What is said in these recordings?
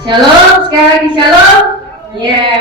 Shalom, sekali lagi shalom.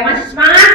Masih semangat?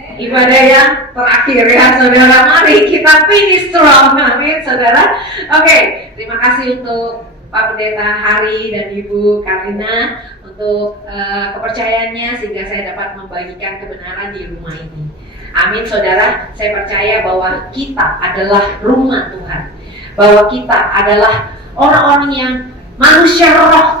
Ibadah yang terakhir ya saudara. Mari kita finish strong, amin saudara. Oke, terima kasih untuk Pak Pendeta Hari dan Ibu Karina untuk kepercayaannya sehingga saya dapat membagikan kebenaran di rumah ini. Amin saudara, saya percaya bahwa kita adalah rumah Tuhan, bahwa kita adalah orang-orang yang manusia roh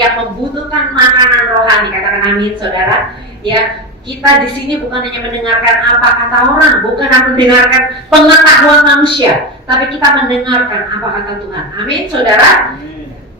yang membutuhkan makanan rohani. Katakan amin saudara. Ya, kita di sini bukan hanya mendengarkan apa kata orang, bukan mendengarkan pengetahuan manusia, tapi kita mendengarkan apa kata Tuhan. Amin saudara.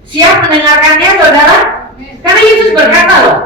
Siap mendengarkannya saudara? Karena Yesus berkata loh,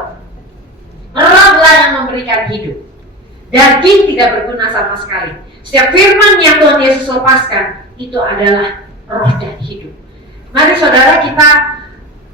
rohlah yang memberikan hidup, daging tidak berguna sama sekali. Setiap firman yang Tuhan Yesus lepaskan itu adalah roh dan hidup. Mari saudara, kita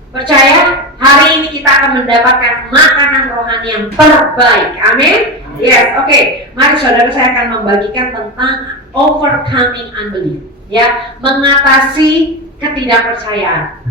percaya hari ini kita akan mendapatkan makanan rohani yang terbaik. Amin. Yes, oke. Mari saudara, saya akan membagikan tentang overcoming unbelief. Ya, mengatasi ketidakpercayaan.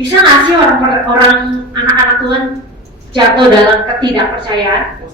Bisa nggak sih orang anak-anak Tuhan jatuh dalam ketidakpercayaan?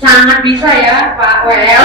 Sangat bisa ya Pak WL.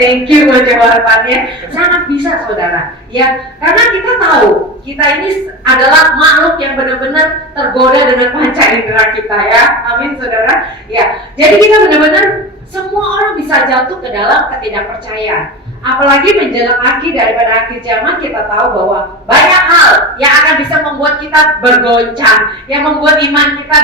Thank you buat jawabannya. Sangat bisa saudara. Ya, karena kita tahu kita ini adalah makhluk yang benar-benar tergoda dengan panca indera kita ya. Amin saudara. Ya, jadi kita benar-benar semua orang bisa jatuh ke dalam ketidakpercayaan. Apalagi menjelang akhir daripada akhir zaman, kita tahu bahwa banyak hal yang akan bisa membuat kita bergoncang, yang membuat iman kita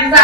bisa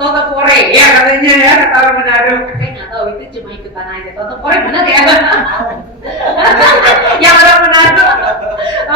Toto Kore, ya katanya ya, kata orang Manado. Saya nggak tahu, itu cuma ikutan aja. Toto Kore benar ya? Yang orang Manado.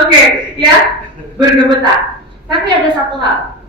Oke, ya, bergemetar. Tapi ada satu hal.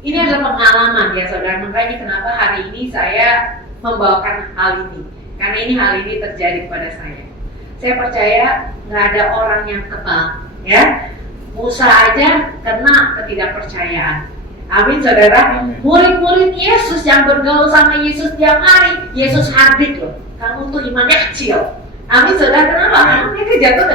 Ini adalah pengalaman ya saudara. Makanya kenapa hari ini saya membawakan hal ini. Karena hal ini terjadi kepada saya. Saya percaya nggak ada orang yang kebal, ya. Musa aja kena ketidakpercayaan. Amin saudara. Murid-murid Yesus yang bergaul sama Yesus tiap hari, Yesus hardik loh. Kamu tuh imannya kecil. Amin saudara. Kenapa? Karena mereka jatuh ke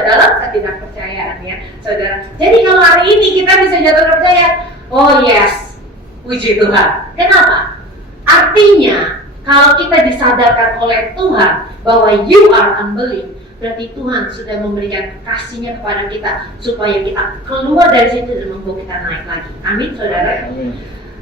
dalam ketidakpercayaan ya saudara. Jadi kalau hari ini kita bisa jatuh percaya, oh yes, puji Tuhan. Kenapa? Artinya kalau kita disadarkan oleh Tuhan bahwa you are unbelief, berarti Tuhan sudah memberikan kasih-Nya kepada kita supaya kita keluar dari situ dan membawa kita naik lagi. Amin, saudara.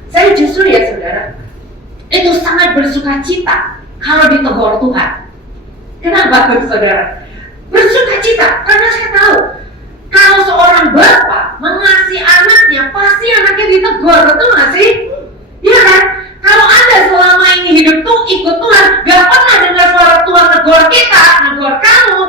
Saya justru ya, saudara, itu sangat bersuka cita kalau ditegur Tuhan. Kenapa, saudara? Bersuka cita karena saya tahu kalau seorang bapak mengasihi anaknya, pasti anaknya ditegur, betul nggak sih? Iya kan? Kalau Anda selama ini hidup tuh ikut Tuhan, gak pernah dengar suara Tuhan negur kita, negur kamu,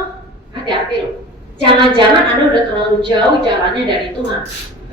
hati-hati loh. Jangan-jangan Anda udah terlalu jauh jalannya dari Tuhan,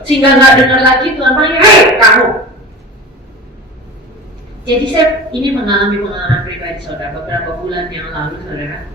sehingga gak dengar lagi Tuhan panggil, hei kamu. Jadi saya ini mengalami pengalaman pribadi saudara beberapa bulan yang lalu saudara.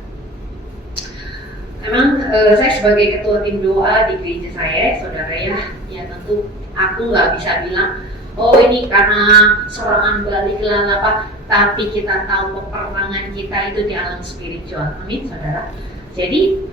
Memang saya sebagai ketua tim doa di gereja saya saudara ya tentu aku gak bisa bilang oh ini karena serangan balik apa, tapi kita tahu peperangan kita itu di alam spiritual. Amin saudara. Jadi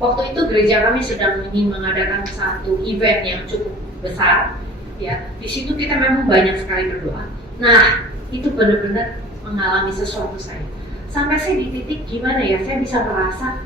waktu itu gereja kami sedang ingin mengadakan satu event yang cukup besar ya. Di situ kita memang banyak sekali berdoa. Nah itu benar-benar mengalami sesuatu saya. Sampai saya di titik gimana ya, saya bisa merasa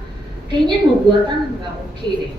kayaknya nubuatan nggak oke deh.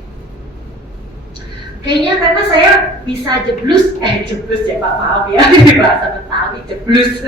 Kayaknya karena saya bisa jeblus ya Pak, maaf ya, ini bahasa Betawi, jeblus.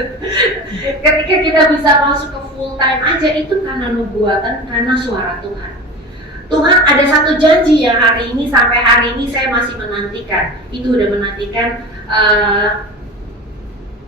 Ketika kita bisa masuk ke full time aja, itu karena nubuatan, karena suara Tuhan. Tuhan ada satu janji yang hari ini, sampai hari ini saya masih menantikan. Itu udah menantikan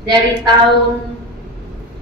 dari tahun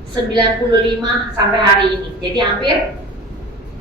95 sampai hari ini. Jadi hampir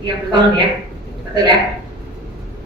30 tahun ya, betul ya?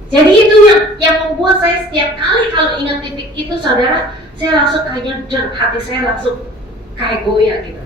Jadi itu yang membuat saya setiap kali kalau ingat titik itu saudara, saya langsung kayaknya hati saya langsung kayak goyah gitu.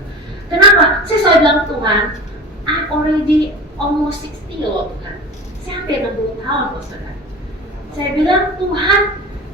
Kenapa? Saya selalu bilang Tuhan, I'm already almost 60 loh Tuhan. Saya hampir 60 tahun loh saudara. Saya bilang Tuhan,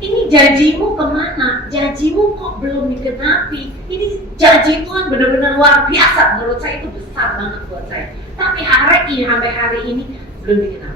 ini janjimu kemana? Janjimu kok belum digenapi? Ini janji Tuhan benar-benar luar biasa. Menurut saya itu besar banget buat saya. Tapi sampai hari ini belum digenapi.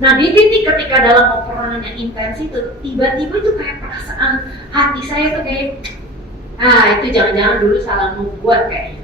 Nah di titik ketika dalam peperangan yang intens itu, tiba-tiba tuh kayak perasaan hati saya tuh kayak Itu jangan-jangan dulu salah nubuat kayaknya.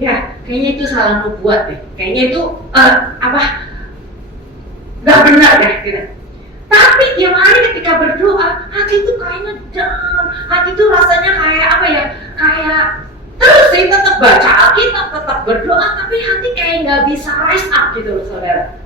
Ya, kayaknya itu salah nubuat deh. Kayaknya itu nggak benar deh gitu. Tapi tiap hari ketika berdoa, hati itu kayaknya down, hati itu rasanya kayak terus sih tetap baca Alkitab, tetap berdoa, tapi hati kayak nggak bisa rise up gitu loh saudara.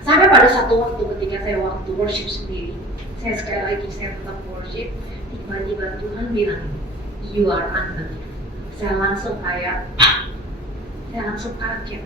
Sampai pada satu waktu ketika saya waktu worship sendiri, saya tetap worship, tiba-tiba Tuhan bilang, you are unbelievable. Saya langsung kaget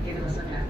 gitu loh saudara.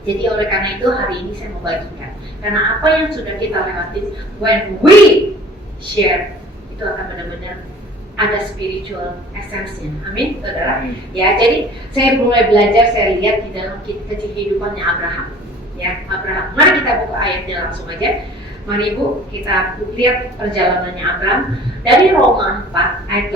Jadi oleh karena itu hari ini saya mau bagikan, karena apa yang sudah kita lewati, when we share, itu akan benar-benar ada spiritual essence-nya. Amin, saudara. Ya, jadi saya mulai belajar, saya lihat di dalam kehidupannya Abraham. Ya, Abraham. Mari kita buka ayatnya langsung aja. Mari Ibu, kita lihat perjalanannya Abraham dari Roma 4 ayat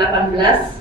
18,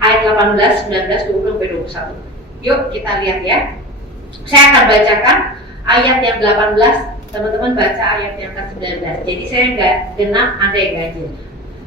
19, 20 sampai 21. Yuk kita lihat ya. Saya akan bacakan ayat yang 18, teman-teman baca ayat yang ke-19. Jadi saya nggak genap, Anda yang ganjil.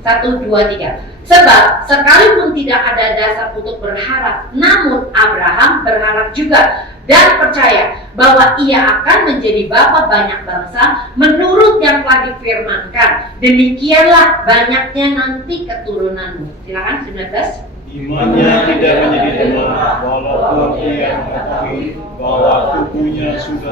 1, 2, 3. Sebab sekalipun tidak ada dasar untuk berharap, namun Abraham berharap juga dan percaya bahwa ia akan menjadi bapa banyak bangsa menurut yang telah difirmankan. Demikianlah banyaknya nanti keturunanmu. Silakan 19. Imannya tidak menjadi lemah, walaupun ia mengetahui bahwa tubuhnya sudah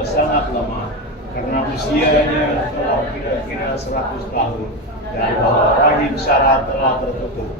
sangat lemah, karena usianya telah kira-kira 100 tahun, dan bahwa rahim Sarah telah tertutup.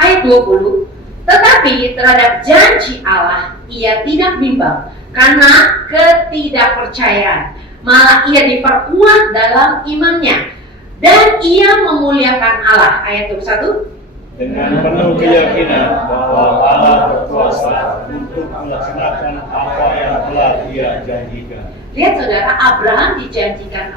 Ayat 20. Tetapi terhadap janji Allah ia tidak bimbang karena ketidakpercayaan, malah ia diperkuat dalam imannya dan ia memuliakan Allah. Ayat 21. Dengan penuh keyakinan bahwa Allah berkuasa untuk melaksanakan apa yang telah Ia janjikan. Lihat saudara, Abraham dijanjikan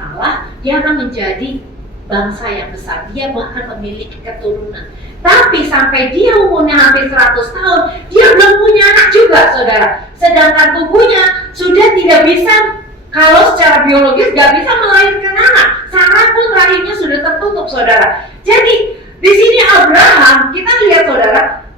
Allah, dia akan menjadi bangsa yang besar, dia bahkan memiliki keturunan. Tapi sampai dia umurnya hampir 100 tahun, dia belum punya anak juga saudara. Sedangkan tubuhnya sudah tidak bisa, kalau secara biologis gak bisa melahirkan anak. Sarah pun rahimnya sudah tertutup saudara. Jadi di sini Abraham, kita lihat saudara,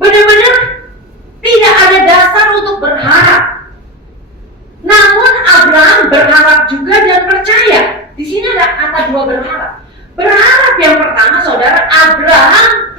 benar-benar tidak ada dasar untuk berharap. Namun Abraham berharap juga dan percaya. Di sini ada kata dua berharap. Berharap yang pertama saudara, Abraham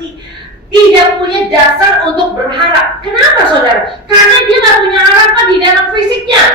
tidak punya dasar untuk berharap. Kenapa saudara? Karena dia nggak punya harapan di dalam fisiknya.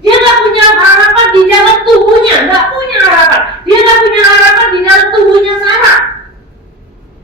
Dia nggak punya harapan di dalam tubuhnya, nggak punya harapan. Dia nggak punya harapan di dalam tubuhnya Sarah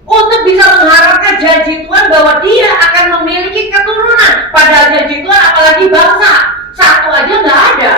untuk bisa mengharapkan janji Tuhan bahwa dia akan memiliki keturunan. Padahal janji Tuhan apalagi bangsa satu aja nggak ada.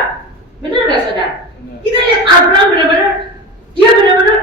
Benar nggak saudara? Kita lihat Abraham benar-benar, dia benar-benar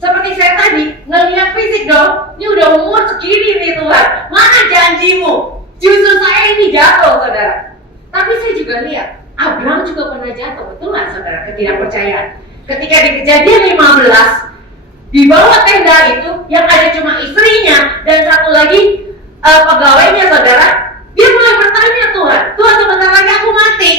seperti saya tadi ngelihat fisik dong. Ini udah umur segini nih Tuhan, mana janjimu? Justru saya ini jatuh saudara. Tapi saya juga lihat, Abraham juga pernah jatuh, betul nggak saudara? Ketidakpercayaan. Ketika di Kejadian 15, di bawah tenda itu, yang ada cuma istrinya dan satu lagi pegawainya saudara, dia mulai bertanya Tuhan sebentar lagi aku mati,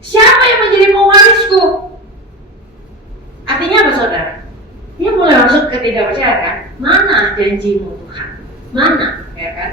siapa yang menjadi pewarisku? Artinya apa saudara? Dia mulai masuk ketidakpercayaan kan? Mana janjimu Tuhan? Mana? Ya kan?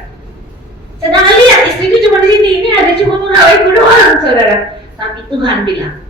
Sedangkan lihat istriku cuma di sini, ini ada cuma pegawaiku doang, saudara. Tapi Tuhan bilang,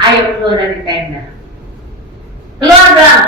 ayo keluar dari tenda. Keluar bang.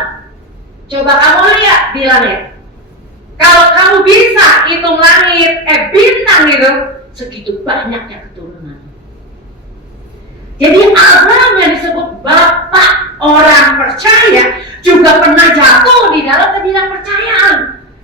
Coba kamu lihat di langit. Kalau kamu bisa hitung langit, bintang itu, segitu banyaknya keturunan. Jadi Abraham yang disebut bapak orang percaya juga pernah jatuh di dalam ketidakpercayaan.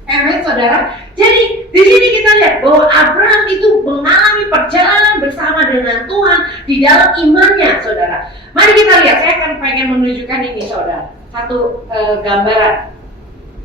Amin saudara. Jadi di sini kita lihat bahwa Abraham itu mengalami perjalanan bersama dengan Tuhan di dalam imannya saudara. Mari kita lihat, saya akan pengen menunjukkan ini saudara. Satu gambaran.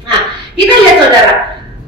Nah, kita lihat saudara.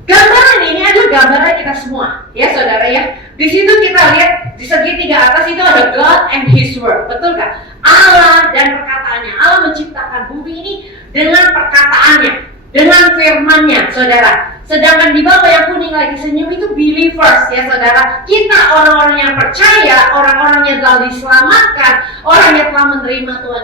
Gambaran ini adalah gambaran kita semua, ya saudara ya. Di situ kita lihat di segitiga atas itu ada God and His Word, betul kan? Allah dan perkataannya. Allah menciptakan bumi ini dengan perkataannya, dengan firman-Nya, saudara. Sedangkan di bawah yang kuning lagi senyum itu believers ya saudara. Kita orang-orang yang percaya, orang-orang yang telah diselamatkan, orang yang telah menerima Tuhan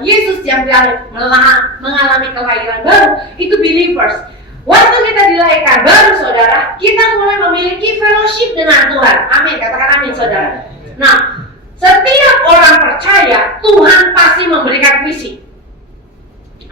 Yesus yang telah mengalami kelahiran baru, itu believers. Waktu kita dilahirkan baru saudara, kita mulai memiliki fellowship dengan Tuhan. Amin, katakan amin saudara. Nah, setiap orang percaya, Tuhan pasti memberikan visi.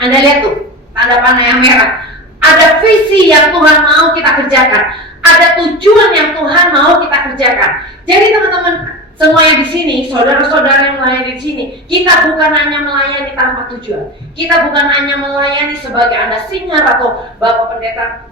Anda lihat tuh, tanda panah yang merah. Ada visi yang Tuhan mau kita kerjakan. Ada tujuan yang Tuhan mau kita kerjakan. Jadi teman-teman semuanya di sini, saudara-saudara yang melayani di sini, kita bukan hanya melayani tanpa tujuan. Kita bukan hanya melayani sebagai Anda singar atau Bapak Pendeta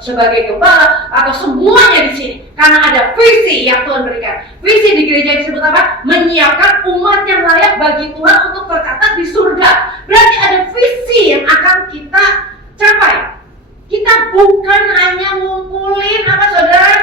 sebagai gembala atau semuanya di sini. Karena ada visi yang Tuhan berikan. Visi di gereja disebut apa? Menyiapkan umat yang layak bagi Tuhan untuk tercatat di surga. Berarti ada visi yang akan kita capai. Kita bukan hanya ngumpulin apa saudara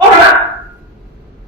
orang.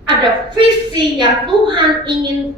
Ada visi yang Tuhan ingin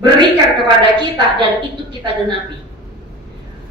berikan kepada kita dan itu kita genapi.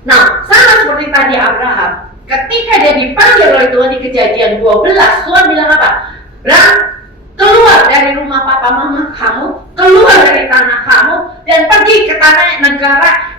Nah, sama seperti tadi Abraham, ketika dia dipanggil oleh Tuhan di Kejadian 12, Tuhan bilang apa? Abraham, keluar dari rumah papa mama kamu, keluar dari tanah kamu, dan pergi ke tanah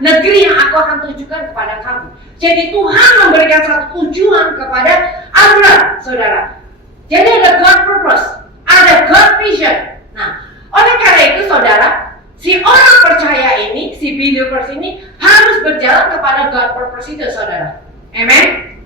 negeri yang aku akan tunjukkan kepada kamu. Jadi Tuhan memberikan satu tujuan kepada Abraham, saudara. Jadi ada God purpose, ada God vision. Nah, oleh karena itu saudara, si orang percaya ini, si believers ini harus berjalan kepada God purpose itu, saudara. Amen.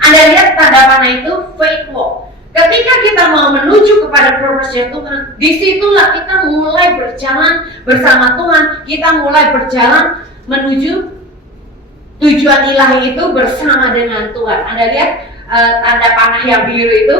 Anda lihat tanda panah itu faith walk. Ketika kita mau menuju kepada purpose Tuhan, disitulah kita mulai berjalan bersama Tuhan. Kita mulai berjalan menuju tujuan ilahi itu bersama dengan Tuhan. Anda lihat tanda panah yang biru itu,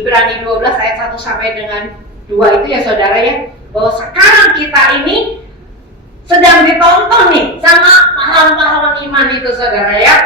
Ibrani 12 ayat 1 sampai dengan 2 itu ya saudara ya. Bahwa sekarang kita ini sedang ditonton nih sama pahlawan-pahlawan iman itu saudara ya.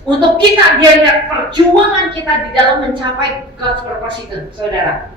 Untuk kita dia lihat perjuangan kita di dalam mencapai God's purpose itu, saudara.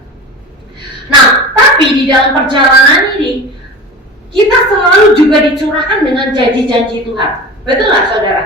Nah, tapi di dalam perjalanan ini kita selalu juga dicurahkan dengan janji-janji Tuhan. Betul nggak, saudara?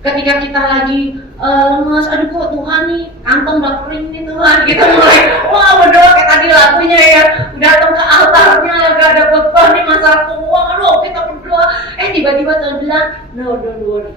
Ketika kita lagi lemas, aduh kok Tuhan nih kantong udah kering nih Tuhan, kita mulai wah berdoa kayak tadi lagunya ya, datang ke altarnya lagi ada beban nih masalah keuangan, aduh kita berdoa, tiba-tiba Tuhan bilang, no don't worry.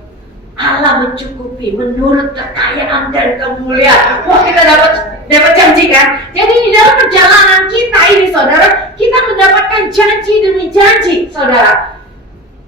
Allah mencukupi menurut kekayaan dan kemuliaan. Wah, kita dapat janji kan? Jadi di dalam perjalanan kita ini saudara, kita mendapatkan janji demi janji, saudara.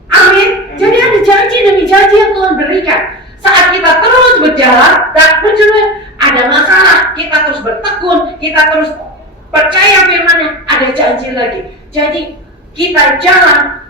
Amin. Jadi ada janji demi janji yang Tuhan berikan. Saat kita terus berjalan, dan ada masalah, kita terus bertekun, kita terus percaya firman-Nya, ada janji lagi. Jadi kita jalan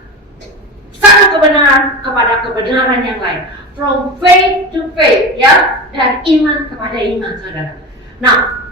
satu kebenaran kepada kebenaran yang lain. From faith to faith, ya, dari iman kepada iman, saudara. Nah,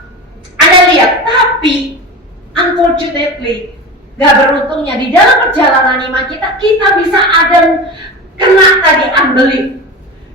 Anda lihat, tapi unfortunately, gak beruntungnya di dalam perjalanan iman kita bisa ada kena tadi unbelief.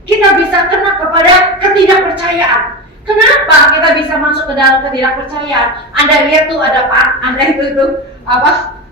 Kita bisa kena kepada ketidakpercayaan. Kenapa kita bisa masuk ke dalam ketidakpercayaan? Anda lihat tuh ada Anda itu tuh apa?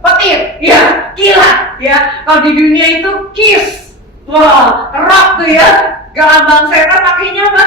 Petir, ya, kilat, ya. Kalau di dunia itu kiss. Wah, rock tuh ya. Gelambang setan pakainya apa?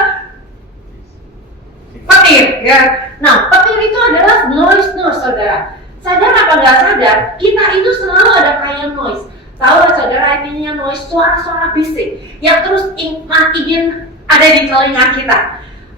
Petir, ya. Nah, petir itu adalah noise, saudara. Sadar apa nggak sadar? Kita itu selalu ada kayak noise. Tahu lah saudara, artinya noise, suara-suara bisik yang terus ingin ada di telinga kita.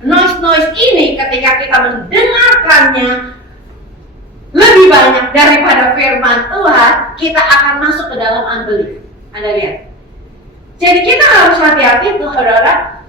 Noise ini ketika kita mendengarkannya lebih banyak daripada firman Tuhan, kita akan masuk ke dalam unbelief. Anda lihat. Jadi kita harus hati-hati tuh saudara,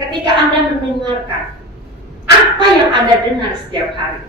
ketika Anda mendengarkan apa yang Anda dengar setiap hari.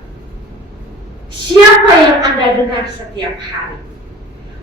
Siapa yang Anda dengar setiap hari?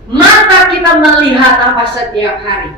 Mata kita melihat apa setiap hari?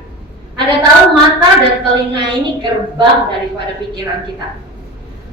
Anda tahu mata dan telinga ini gerbang daripada pikiran kita.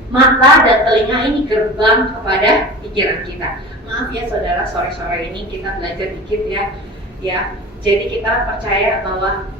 Mata dan telinga ini gerbang kepada pikiran kita. Maaf ya saudara, sore-sore ini kita belajar dikit ya. Jadi kita percaya bahwa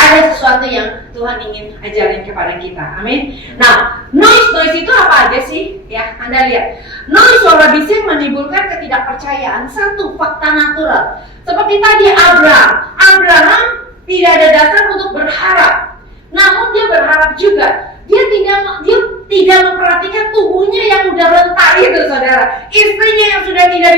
ada sesuatu yang Tuhan ingin ajarin kepada kita. Amin. Nah, noise itu apa aja sih? Ya, Anda lihat. Noise suara bising menimbulkan ketidakpercayaan. Satu, fakta natural. Seperti tadi Abraham tidak ada dasar untuk berharap. Namun dia berharap juga dia tidak memperhatikan tubuhnya yang udah rentah itu, saudara. Istrinya yang sudah tidak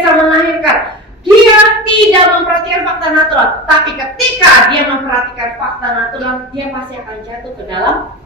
bisa melahirkan. Dia tidak memperhatikan fakta natural. Tapi ketika dia memperhatikan fakta natural, dia pasti akan jatuh ke dalam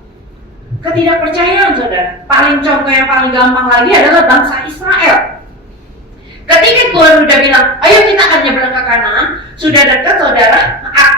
ketidakpercayaan, saudara. Contoh yang paling gampang lagi adalah bangsa Israel. Ketika Tuhan udah bilang, ayo kita akan nyebrang ke Kanaan, sudah dekat, saudara,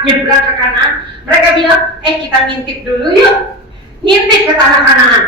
nyebrang ke Kanaan. Mereka bilang, kita ngintip dulu yuk. Ngintip ke tanah Kanaan.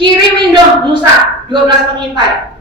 Kirimin dong Musa 12 pengintai.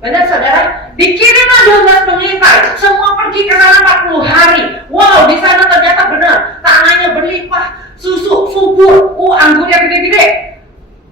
Benar, saudara? Dikirimlah 12 pengintai. Semua pergi ke sana 40 hari. Wow, di sana ternyata benar. Tanahnya berlimpah, susu, subur, anggurnya gede-gede.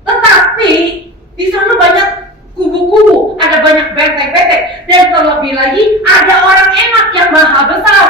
Tetapi di sana banyak kubu-kubu, ada banyak benteng-benteng, dan terlebih lagi ada orang enak yang maha besar.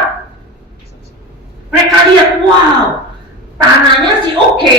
Mereka lihat, wow, tanahnya sih oke,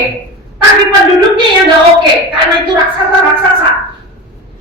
tapi penduduknya yang nggak oke, karena itu raksasa-raksasa.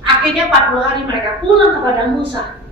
Akhirnya 40 hari mereka pulang kepada Musa.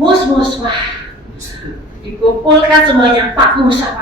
Wah, dikumpulkan semuanya, Pak Musa,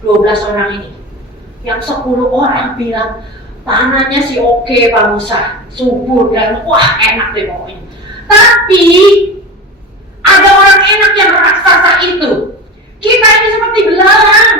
12 orang ini. Yang 10 orang bilang, tanahnya sih oke Pak Musa, subur dan wah enak deh pokoknya. Tapi ada orang enak yang raksasa itu. Kita ini seperti belalang.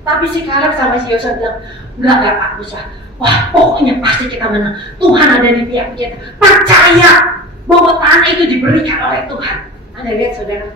Tapi si Kaleb sama si Yosua bilang, enggak Pak Musa. Wah, pokoknya pasti kita menang. Tuhan ada di pihak kita. Percaya bahwa tanah itu diberikan oleh Tuhan. Anda lihat, saudara.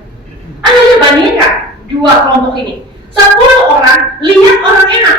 Anda lihat, bandingkan dua kelompok ini. 10 orang lihat orang enak.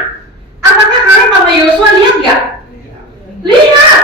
Apakah Kaleb sama Yosua lihat nggak? Lihat.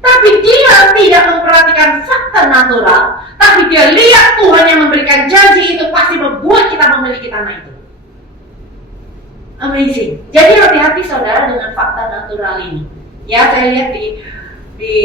Tapi dia tidak memperhatikan fakta natural. Tapi dia lihat Tuhan yang memberikan janji itu pasti membuat kita memiliki tanah itu. Amazing. Jadi hati-hati, saudara, dengan fakta natural ini. Ya, saya lihat di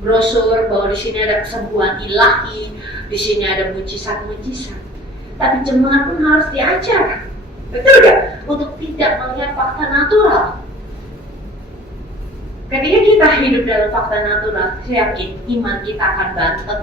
brosur bahwa di sini ada kesembuhan ilahi, di sini ada mujizat-mujizat. Tapi jemaat pun harus diajar, betul gak? Untuk tidak melihat fakta natural. Ketika kita hidup dalam fakta natural, saya yakin iman kita akan banteng.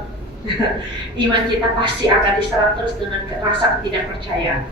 Iman kita pasti akan diserang terus dengan rasa ketidakpercayaan.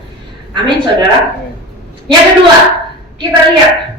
Amin, saudara. Yang kedua, kita lihat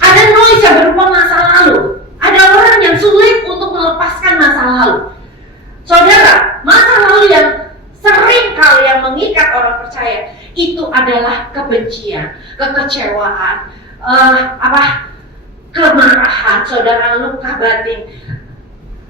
ada noise yang berupa masa lalu. Ada orang yang sulit untuk melepaskan masa lalu. Saudara, masa lalu yang sering kali yang mengikat orang percaya itu adalah kebencian, kekecewaan, kemarahan, saudara, luka batin.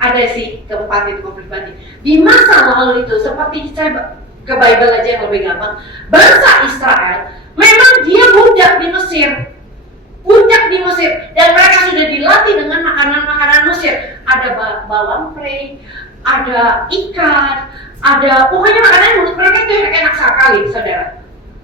Ada sih keempat itu konflik batin. Di masa lalu itu, seperti saya ke Bible aja yang lebih gampang, bangsa Israel memang dia budak di Mesir. Dan mereka sudah dilatih dengan makanan-makanan Mesir. Ada bawang prei, ada ikan, ada pokoknya makanan menurut mereka itu enak sekali, saudara.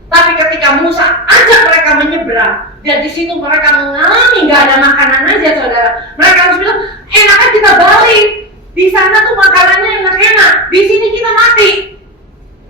Tapi ketika Musa ajak mereka menyeberang, dan di situ mereka mengalami nggak ada makanan aja, saudara. Mereka harus bilang, enaknya kita balik. Di sana tuh makanannya enak-enak, di sini kita mati.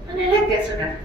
Anda lihat ya, saudara?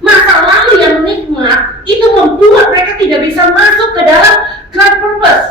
Masa lalu yang nikmat itu membuat mereka tidak bisa masuk ke dalam God purpose.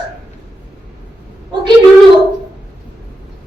Mungkin dulu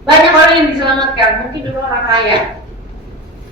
banyak orang yang diselamatkan, mungkin dulu orang kaya.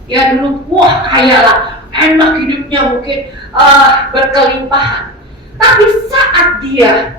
Ya dulu, wah kaya lah, enak hidupnya mungkin berkelimpahan. Tapi saat dia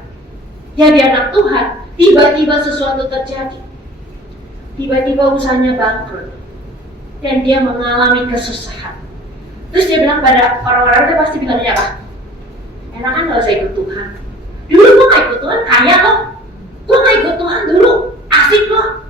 jadi anak Tuhan, tiba-tiba sesuatu terjadi. Tiba-tiba usahanya bangkrut. Dan dia mengalami kesusahan. Terus dia bilang pada orang-orang, dia pasti bilangnya apa? Enakan gak usah ikut Tuhan. Dulu gue gak ikut Tuhan, kaya loh. Gue gak ikut Tuhan dulu, asik loh.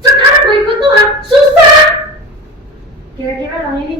Sekarang gue ikut Tuhan, susah. Kira-kira orang ini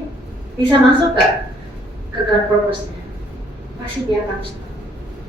bisa masuk gak ke God purpose-nya? Pasti dia akan stop.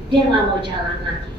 Dia gak mau jalan lagi.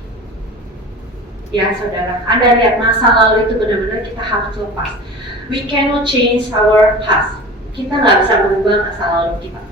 Ya saudara, Anda lihat masa lalu itu benar-benar kita harus lepas. We cannot change our past. Kita nggak bisa merubah masa lalu kita,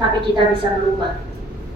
tapi kita bisa merubah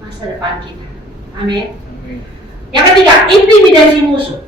masa depan kita. Amin. Yang ketiga, intimidasi musuh.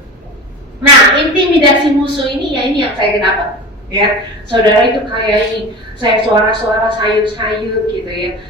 Nah, intimidasi musuh ini yang saya kenapa? Ya, saudara itu kayak ini, saya suara-suara sayup-sayup gitu ya.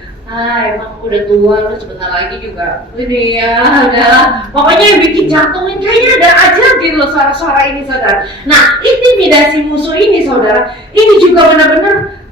Emang udah tua, lu sebentar lagi juga ini ya, udah. Pokoknya yang bikin jatuhin kayaknya ada aja gitu loh suara-suara ini, saudara. Nah, intimidasi musuh ini, saudara, ini juga benar-benar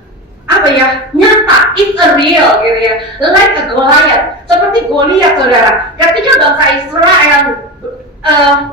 nyata it's a real gitu ya. Like a Goliath, seperti Goliat saudara. Ketika bangsa Israel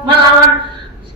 melawan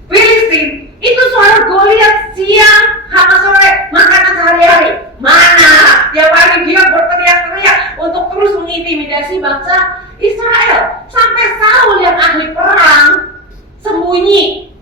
Filistin, itu suara Goliat siang sama sore, makanan sehari-hari. Mana? Tiap hari dia berteriak-teriak untuk terus mengintimidasi bangsa Israel. Sampai Saul yang ahli perang sembunyi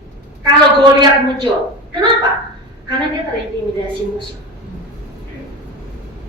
kalau Goliat muncul. Kenapa? Karena dia terintimidasi musuh.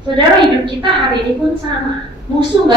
Saudara, hidup kita hari ini pun sama. Musuh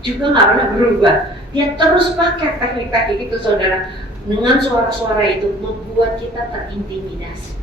juga nggak pernah berubah. Dia terus pakai teknik-teknik itu, saudara. Dengan suara-suara itu membuat kita terintimidasi.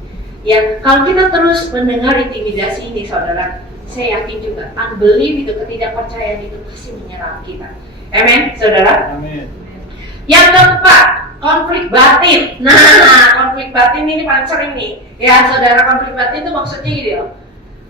Ya, kalau kita terus mendengar intimidasi ini, saudara, saya yakin juga unbelief itu, ketidakpercayaan itu pasti menyerang kita. Amin, saudara. Amin. Yang keempat, konflik batin. Nah, konflik batin ini paling sering nih. Ya, saudara, konflik batin itu maksudnya gini loh.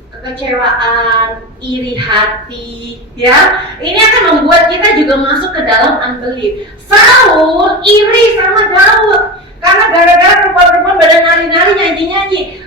Kekecewaan, iri hati, ya. Ini akan membuat kita juga masuk ke dalam unbelief. Saul iri sama Daud karena gara-gara perempuan-perempuan pada nari-nari, nyanyi-nyanyi.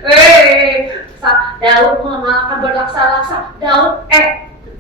Daud malah berlaksa-laksa.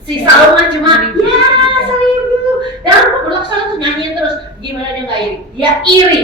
Si Saul mah cuma ya 1000. Daud berlaksa-laksa nyanyiin terus. Gimana dia nggak iri? Dia iri.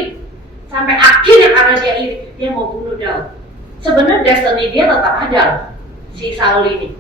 Sampai akhirnya karena dia iri, dia mau bunuh Daud. Sebenarnya destiny dia tetap ada, si Saul ini,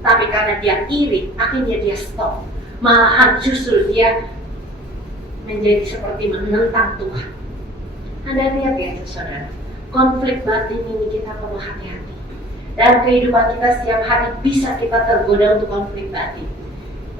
tapi karena dia iri, akhirnya dia stop. Malahan justru dia menjadi seperti menentang Tuhan. Anda lihat ya, saudara, konflik batin ini kita perlu hati-hati. Dan kehidupan kita setiap hari bisa kita tergoda untuk konflik batin.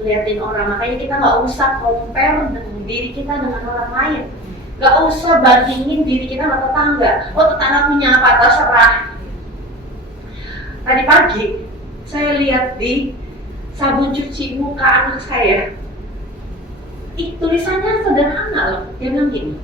Lihatin orang, makanya kita nggak usah compare dengan diri kita dengan orang lain. Nggak usah bandingin diri kita sama tetangga. Oh, tetangga punya apa, terserah. Tadi pagi, saya lihat di sabun cuci muka anak saya. Tulisannya sederhana loh, dia bilang gini.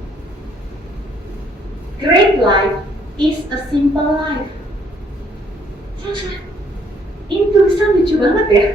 Great life is a simple life. Ini tulisan lucu banget ya.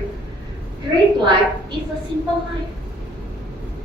Great life is a simple life.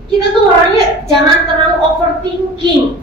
Kita tuh orangnya jangan terlalu overthinking.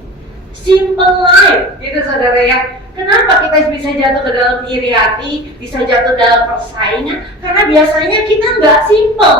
Simple life, gitu saudara ya. Kenapa kita bisa jatuh ke dalam iri hati, bisa jatuh dalam persaingan? Karena biasanya kita nggak simple.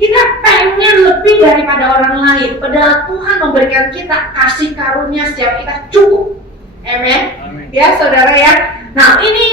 Kita pengen lebih daripada orang lain. Padahal Tuhan memberikan kita kasih karunia setiap kita cukup. Amen. Ya saudara ya. Nah ini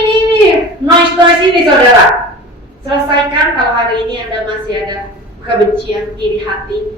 noise ini saudara. Selesaikan kalau hari ini Anda masih ada kebencian, iri hati,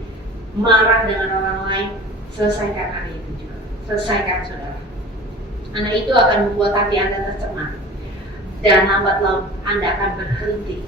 marah dengan orang lain. Selesaikan hari itu juga. Selesaikan saudara. Karena itu akan membuat hati Anda tercemar dan lambat laun Anda akan berhenti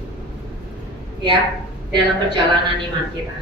ya dalam perjalanan iman kita.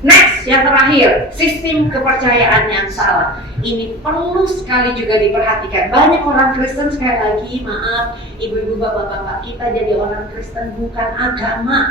Next, yang terakhir, sistem kepercayaan yang salah. Ini perlu sekali juga diperhatikan. Banyak orang Kristen, sekali lagi maaf ibu-ibu, bapak-bapak, kita jadi orang Kristen bukan agama.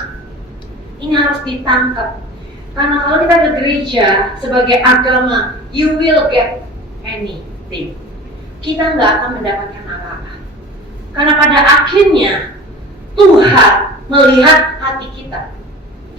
Ini harus ditangkap. Karena kalau kita ke gereja sebagai agama, you will get anything. Kita nggak akan mendapatkan apa-apa. Karena pada akhirnya Tuhan melihat hati kita.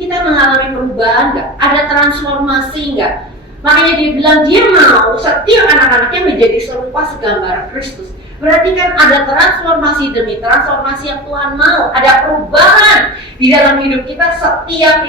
Kita mengalami perubahan nggak? Ada transformasi nggak? Makanya dia bilang dia mau setiap anak-anaknya menjadi serupa segambaran Kristus. Berarti kan ada transformasi demi transformasi yang Tuhan mau. Ada perubahan di dalam hidup kita setiap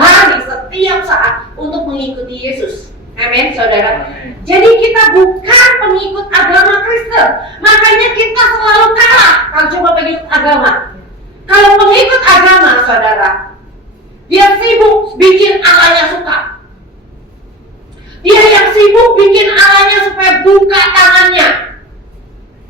hari, setiap saat untuk mengikuti Yesus. Amin, saudara. Jadi kita bukan pengikut agama Kristen. Makanya kita selalu kalah kalau coba pengikut agama. Kalau pengikut agama, saudara, dia sibuk bikin Allahnya suka. Dia yang sibuk bikin Allahnya supaya buka tangannya.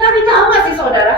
Tapi tahu gak sih saudara?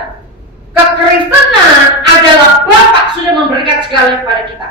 Kekristenan adalah Bapa sudah memberikan segalanya kepada kita.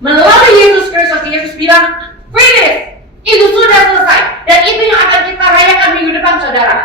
Melalui Yesus Kristus, Yesus bilang, finish. Itu sudah selesai. Dan itu yang akan kita rayakan minggu depan, saudara.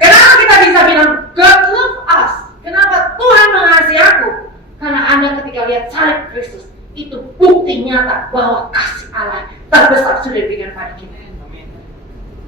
Kenapa kita bisa bilang God love us? Kenapa Tuhan mengasihi aku? Karena Anda ketika lihat salib Kristus, itu bukti nyata bahwa kasih Allah terbesar sudah diberikan pada kita.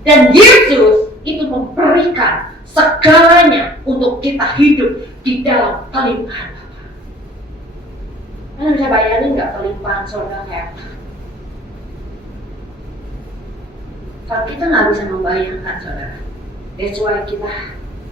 Dan Yesus itu memberikan segalanya untuk kita hidup di dalam kelimpahan Bapa. Anda bisa bayangin nggak kelimpahan surga kayak apa? Kalau kita nggak bisa membayangkan, saudara, that's why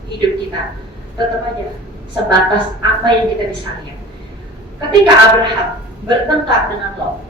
hidup kita tetap aja sebatas apa yang kita bisa lihat. ketika Abraham bertengkar dengan Lot,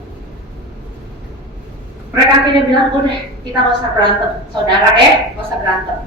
mereka akhirnya bilang, udah kita gak usah berantem, saudara gak usah berantem,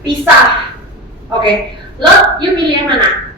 pisah. Oke, Lot, you pilih yang mana?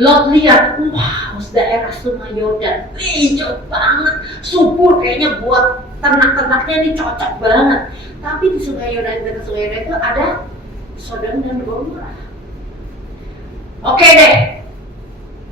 Lot lihat, wah, daerah Sungai Yordan, hijau banget, subur, kayaknya buat ternak-ternaknya ini cocok banget. Tapi di Sungai Yordan, dekat Sungai Yordan itu ada Sodom dan Gomora. Oke deh,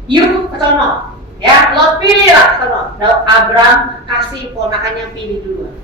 you ke sono, ya, Lot pilih lah ke sono. Dan Abraham kasih ponakannya pilih duluan.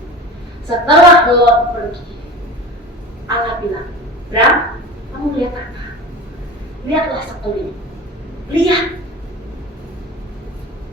Setelah Lot pergi, Allah bilang, Abraham, kamu lihat apa? Lihatlah satu ini. Lihat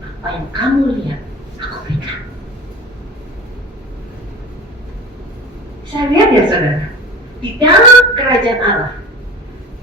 apa yang kamu lihat, aku berikan. Saya lihat ya saudara, di dalam kerajaan Allah,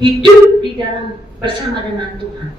hidup di dalam bersama dengan Tuhan,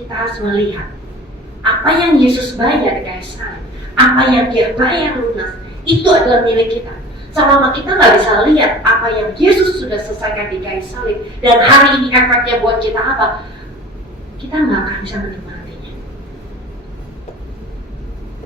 kita harus melihat apa yang Yesus bayar di kayu salib, apa yang Dia bayar lunas, itu adalah milik kita. Selama kita nggak bisa lihat apa yang Yesus sudah selesaikan di kayu salib, dan hari ini efeknya buat kita apa, kita nggak akan bisa menikmatinya.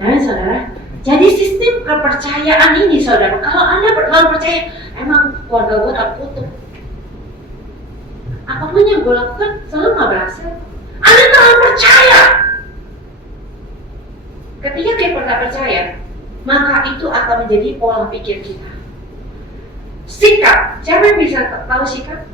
Ya saudara, jadi sistem kepercayaan ini saudara, kalau Anda terlalu percaya, emang keluarga gue tak kutuk, apapun yang gue lakukan selalu nggak berhasil. Anda terlalu percaya. Ketika kita percaya, maka itu akan menjadi pola pikir kita. Sikap, siapa yang bisa tahu sikap?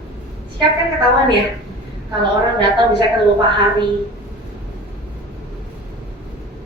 Sikap kan ketahuan ya. Kalau orang datang bisa ketemu Pak Hari,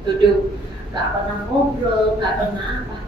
duduk, gak pernah ngobrol, gak pernah apa.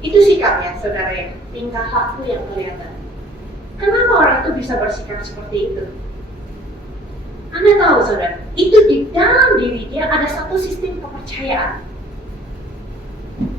Itu sikap ya saudara ya, tingkah laku yang kelihatan. Kenapa orang itu bisa bersikap seperti itu? Anda tahu saudara, itu di dalam diri dia ada satu sistem kepercayaan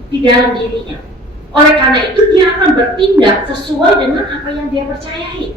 di dalam dirinya. Oleh karena itu dia akan bertindak sesuai dengan apa yang dia percayai.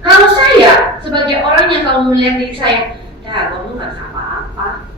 Kalau saya sebagai orang yang kalau melihat diri saya, kamu nggak sama apa,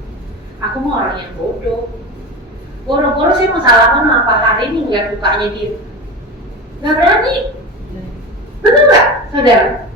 aku mau orang yang bodoh. Boro-boro saya mau salaman sama Pak Hari ini ngeliat mukanya dia, nggak berani. Betul nggak, saudara?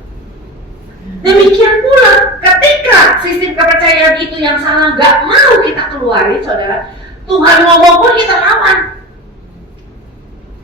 Demikian pula ketika sistem kepercayaan itu yang salah nggak mau kita keluarin, saudara, Tuhan ngomong pun kita lawan.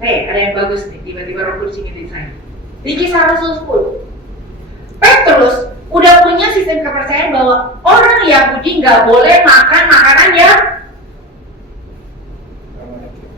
Ada yang bagus nih, tiba-tiba Roh Kudus ingetin saya. Di Kisah Rasul 10, Petrus udah punya sistem kepercayaan bahwa orang Yahudi nggak boleh makan makanan yang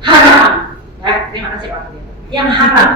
haram. Terima kasih Pak. Yang haram.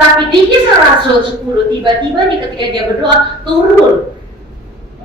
Tapi di Kisah Rasul 10, tiba-tiba nih ketika dia berdoa, turun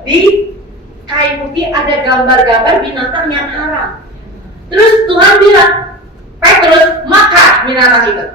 di kain putih ada gambar-gambar binatang yang haram. Terus Tuhan bilang, Petrus, makan binatang itu.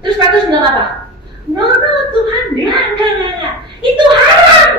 Terus Petrus bilang apa? No Tuhan, enggak. Itu haram.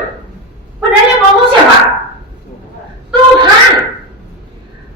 Padahal yang ngomong siapa? Tuhan.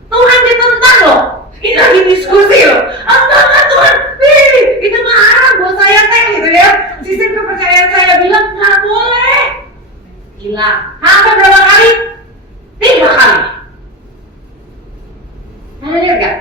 Tuhan ditentang loh. Ini lagi diskusi loh. Enggak Tuhan, itu mah haram buat saya teh gitu ya. Sistem kepercayaan saya bilang nggak boleh. Gila. Hampir berapa kali? 3 kali. Anda lihat gak?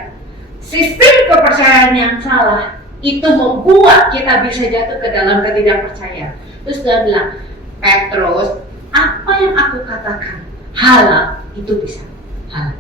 Sistem kepercayaan yang salah itu membuat kita bisa jatuh ke dalam ketidakpercayaan. Terus dia bilang, Petrus, apa yang aku katakan halal itu bisa halal.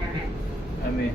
Amin. Amin.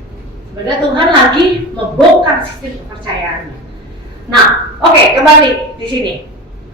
Sebenarnya Tuhan lagi membongkar sistem kepercayaannya. Nah, oke, kembali di sini.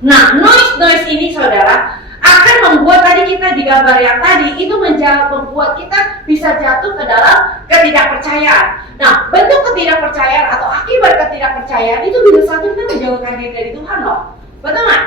Nah, noise ini saudara akan membuat tadi kita di gambar yang tadi itu membuat kita bisa jatuh ke dalam ketidakpercayaan. Nah, bentuk ketidakpercayaan atau akibat ketidakpercayaan itu bisa satu kita menjauhkan diri dari Tuhan loh. Betul nggak?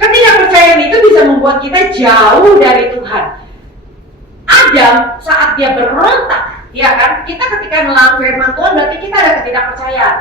Ketidakpercayaan itu bisa membuat kita jauh dari Tuhan. Adam saat dia berontak, ya kan? Kita ketika melawan firman Tuhan berarti kita ada ketidakpercayaan.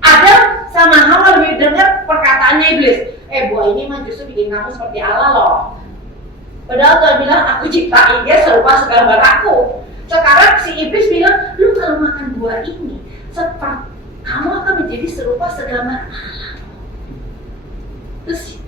Adam sama Hawa lebih dengar perkataannya iblis. Buah ini mah justru bikin kamu seperti Allah loh. Padahal Tuhan bilang, aku ciptain dia serupa segambar aku. Sekarang si iblis bilang, lu kalau makan buah ini, kamu akan menjadi serupa segambar Allah. Terus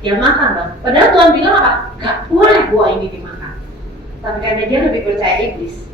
dia makan bang. Padahal Tuhan bilang apa? Gak boleh buah ini dimakan. Tapi karena dia lebih percaya iblis,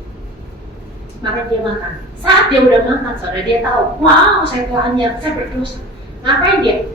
maka dia makan. Saat dia udah makan, saudara dia tahu, wow saya telanjang, saya berdosa. Ngapain dia?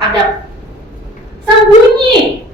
Adam Sembunyi.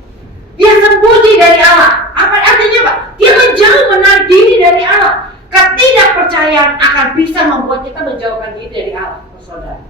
Dia sembunyi dari Allah. Apa artinya, Pak? Dia menjauh, menarik diri dari Allah. Ketidakpercayaan akan bisa membuat kita menjauhkan diri dari Allah, saudara.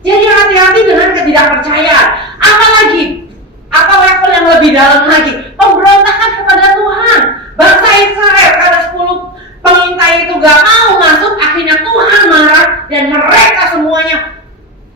Jadi hati-hati dengan ketidakpercayaan. Apalagi, apa level yang lebih dalam lagi? Pemberontakan kepada Tuhan. Bangsa Israel karena 10 pengintai itu gak mau masuk, akhirnya Tuhan marah dan mereka semuanya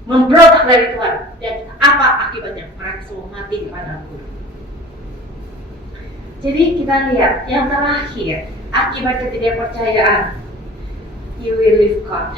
memberontak dari Tuhan. Dan apa akibatnya? Mereka semua mati di padang gurun. Jadi kita lihat yang terakhir, akibat ketidakpercayaan, you will leave God.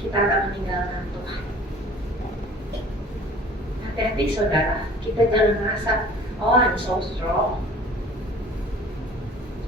Kita akan meninggalkan Tuhan. Hati-hati saudara, kita jangan merasa, oh I'm so strong.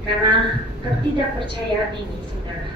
Karena ketidakpercayaan ini, saudara,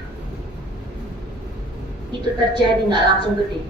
itu terjadi nggak langsung gede,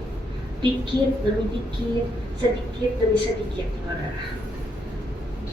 dikit demi dikit, sedikit demi sedikit, saudara.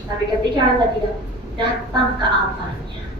Tapi ketika Anda tidak datang ke altarnya,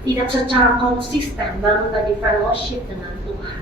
tidak secara konsisten bangun tadi fellowship dengan Tuhan,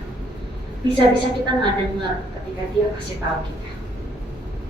bisa-bisa kita nggak dengar ketika Dia kasih tahu kita.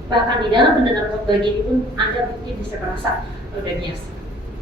Bahkan di dalam mendengar khotbah gini pun Anda mungkin bisa merasa udah biasa.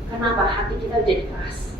Kenapa? Hati kita jadi keras.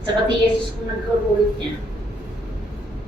Seperti Yesus menegur muridnya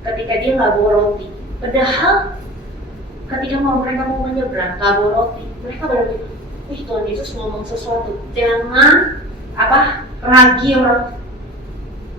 ketika dia nggak bawa roti. Padahal ketika mereka mau menyeberang nggak bawa roti, mereka berpikir, Tuhan Yesus ngomong sesuatu. Jangan ragi orang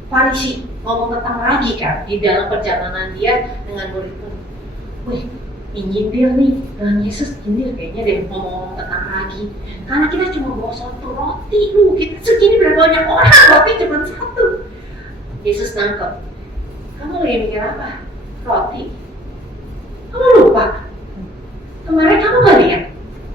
Farisi, ngomong tentang ragi kan di dalam perjalanan dia dengan murid-murid. Nyindir nih, Tuhan Yesus nyindir kayaknya deh ngomong tentang ragi. Karena kita cuma bawa 1 roti, kita segini berapa banyak orang, roti cuma 1. Yesus nangkep, kamu lagi mikir apa? Roti? Kamu lupa? Kemarin kamu gak lihat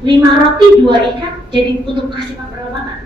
5 roti 2 ikan jadi untuk kasih berapa makan?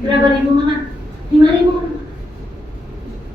Berapa ribu makan? 5.000 orang makan.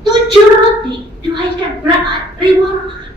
7 roti 2 ikan berapa ribu orang makan?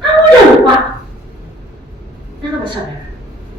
Kamu udah lupa? Nah, saudara,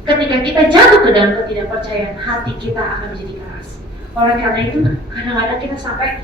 ketika kita jatuh ke dalam ketidakpercayaan, hati kita akan menjadi keras. Oleh karena itu, kadang-kadang kita sampai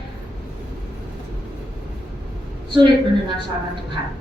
sulit mendengar suara Tuhan.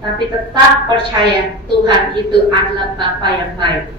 Tapi tetap percaya Tuhan itu adalah Bapa yang baik.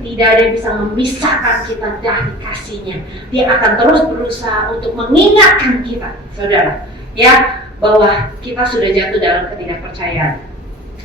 Tidak ada yang bisa memisahkan kita dari kasih-Nya. Dia akan terus berusaha untuk mengingatkan kita, saudara, ya, bahwa kita sudah jatuh dalam ketidakpercayaan.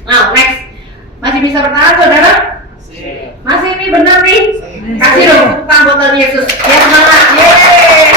Now, next. Masih bisa bertahan, saudara? Masih ini benar nih? Kasih dong tepuk tangan buat Tuhan Yesus. Ya, semangat. Yeay.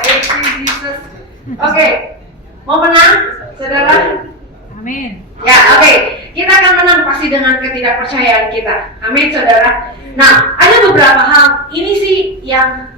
Thank you, Jesus. Oke. Mau menang, saudara? Amin. Ya, oke. Kita akan menang pasti dengan ketidakpercayaan kita. Amin, saudara. Nah, ada beberapa hal. Ini sih yang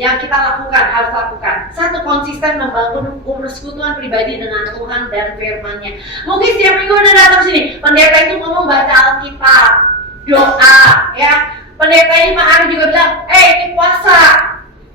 kita harus lakukan. 1, konsisten membangun persekutuan pribadi dengan Tuhan dan firman-Nya. Mungkin setiap minggu Anda datang sini, pendeta itu ngomong baca Alkitab, doa, ya. Pendeta ini Pak Ari juga bilang, ini puasa.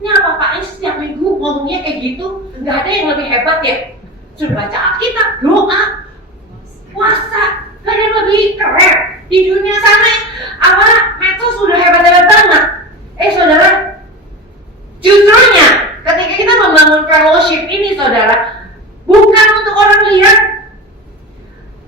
Ini apa Pak? Ini setiap minggu ngomongnya kayak gitu, nggak ada yang lebih hebat ya? Sudah baca Alkitab, doa, puasa, nggak ada yang lebih keren. Di dunia sana, medsos sudah hebat-hebat banget. Saudara, justrunya, ketika kita membangun fellowship ini, saudara, bukan untuk orang lihat.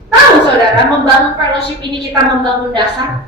Tahu, saudara, membangun fellowship ini kita membangun dasar.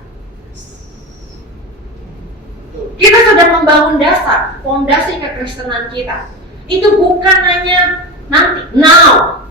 Kita sudah membangun dasar, fondasi kekristenan kita. Itu bukan hanya nanti, now.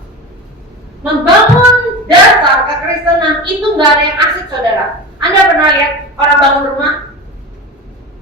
Membangun dasar kekristenan itu nggak ada yang asik, saudara. Anda pernah lihat orang bangun rumah?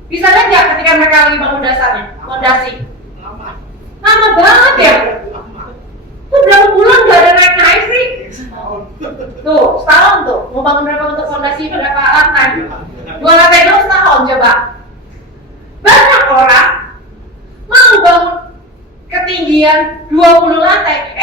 Bisa lihat nggak ketika mereka lagi bangun dasarnya, fondasi? Lama banget ya. Tuh berapa bulan nggak ada naik sih? Tuh setahun tuh. Mau bangun berapa untuk fondasi berapa lantai? 2 lantai dong setahun coba. Banyak orang mau bangun ketinggian 20 lantai.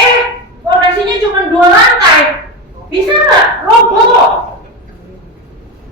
Fondasinya cuma 2 lantai. Bisa nggak? Roboh.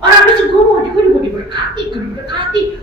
Orang itu gue mau diberkati,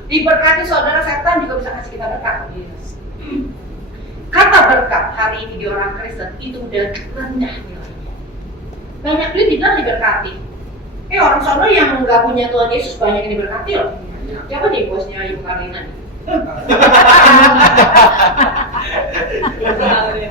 diberkati saudara, setan juga bisa kasih kita berkat. Kata berkat hari ini di orang Kristen itu udah rendah nilainya. Banyak duit dibilang diberkati. Orang sana yang nggak punya Tuhan Yesus banyak yang diberkati loh. Siapa nih bosnya Ibu Karina?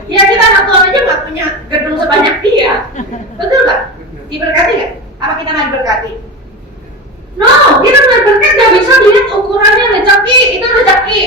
Ya kita anak Tuhan aja nggak punya gedung sebanyak dia, betul nggak? Diberkati nggak? Apa kita nggak diberkati? No, kita nggak berkat nggak bisa lihat ukurannya rezeki, itu rezeki.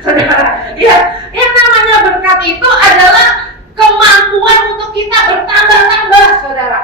Saudara, ya, yang namanya berkat itu adalah kemampuan untuk kita bertambah-tambah, saudara.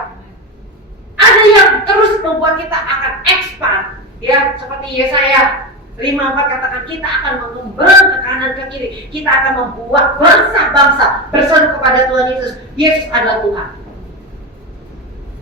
Ada yang terus membuat kita akan expand, ya, seperti Yesaya 5:4 katakan kita akan mengembang ke kanan ke kiri, kita akan membuat bangsa-bangsa berseru kepada Tuhan Yesus. Yesus adalah Tuhan.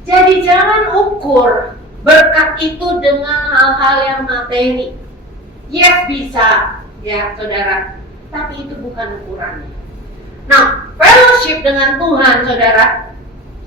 Jadi jangan ukur berkat itu dengan hal-hal yang materi. Yes, bisa, ya saudara, tapi itu bukan ukurannya. Nah, fellowship dengan Tuhan, saudara,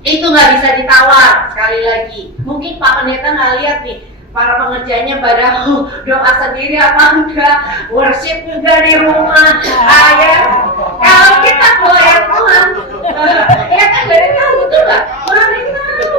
itu nggak bisa ditawar. Sekali lagi, mungkin Pak Pendeta nggak lihat nih para pengerjanya pada doa sendiri apa enggak, worship juga di rumah. Ya, kalau kita pelayan Tuhan, ya kan dari tahu, betul nggak? Dari tahu.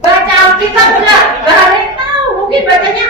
Baca Alkitab enggak? Dari tahu. Mungkin bacanya,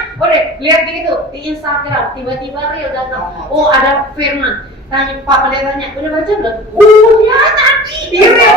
lihat begitu di Instagram, tiba-tiba Rio datang, ada firman. Tanya Pak Pendetanya, udah baca belum? Ya tadi di Rio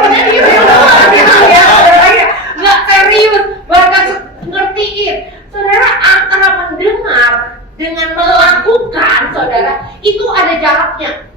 nggak serius, bahkan ngertiin. Saudara, antara mendengar dengan melakukan, saudara, itu ada jaraknya.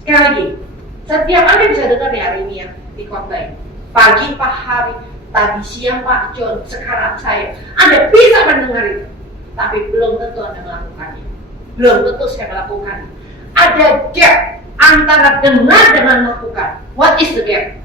Sekali lagi, setiap Anda bisa dengar nih hari ini yang di khotbah. Pagi Pak Hari, tadi siang Pak John, sekarang saya. Anda bisa mendengar itu, tapi belum tentu Anda melakukannya. Belum tentu saya melakukannya. Ada gap antara dengar dengan melakukan. What is the gap?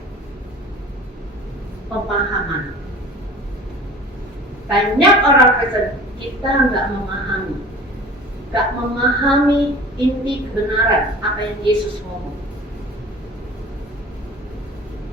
Pemahaman. Banyak orang Kristen kita nggak memahami inti kebenaran apa yang Yesus ngomong.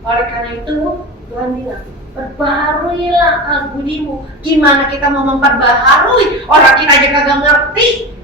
Oleh karena itu Tuhan bilang, perbaharuilah akal budimu. Gimana kita mau memperbaharui orang kita aja kagak ngerti?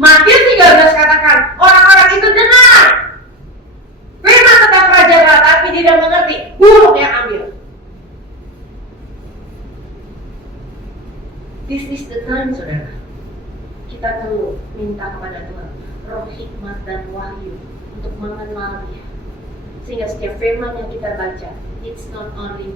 Matius 13 katakan, orang-orang itu dengar firman tentang kerajaan Allah tapi tidak mengerti, buruk yang ambil. This is the time, saudara. Kita perlu minta kepada Tuhan roh hikmat dan wahyu untuk mengenal Dia. Sehingga setiap firman yang kita baca, it's not only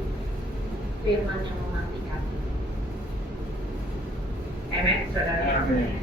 firman yang mematikan. Amen, saudara. Amen.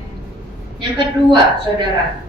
Yang kedua, saudara,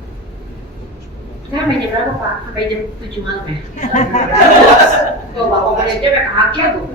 sampai jam berapa Pak? Sampai jam 7 malam ya? Bapak aja sampai kaget tuh.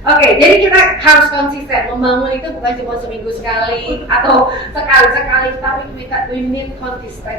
Oke, jadi kita harus konsisten. Membangun itu bukan cuma seminggu sekali atau sekali-sekali, tapi we need konsisten,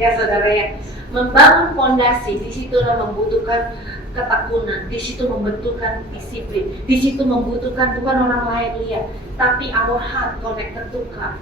ya saudara ya. Membangun fondasi, di situlah membutuhkan ketekunan, di situ membutuhkan disiplin, di situ membutuhkan bukan orang lain lihat, tapi our heart connected to God.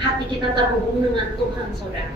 Hati kita terhubung dengan Tuhan, saudara.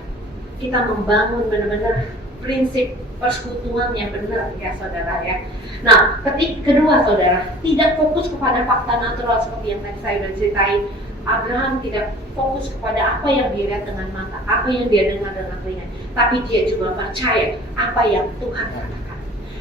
Kita membangun benar-benar prinsip persekutuan yang benar, ya saudara ya. Nah, kedua saudara, tidak fokus kepada fakta natural seperti yang tadi saya sudah ceritain. Abraham tidak fokus kepada apa yang dia lihat dengan mata, apa yang dia dengar dengan telinga, tapi dia juga percaya apa yang Tuhan katakan.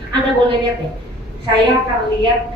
Anda boleh lihat deh, saya akan lihat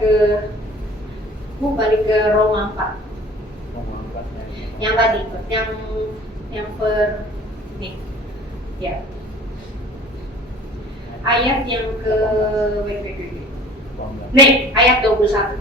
balik ke Roma 4. Yang tadi, yang nih, ya. Ayat yang nih, ayat 21.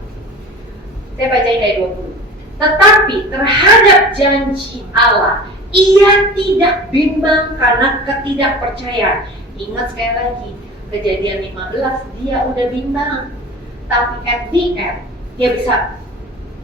Saya bacain dari 20. Tetapi terhadap janji Allah, ia tidak bimbang karena ketidakpercayaan. Ingat sekali lagi, Kejadian 15, dia udah bimbang. Tapi at the end, dia bisa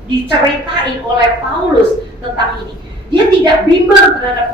diceritain oleh Paulus tentang ini. Dia tidak bimbang karena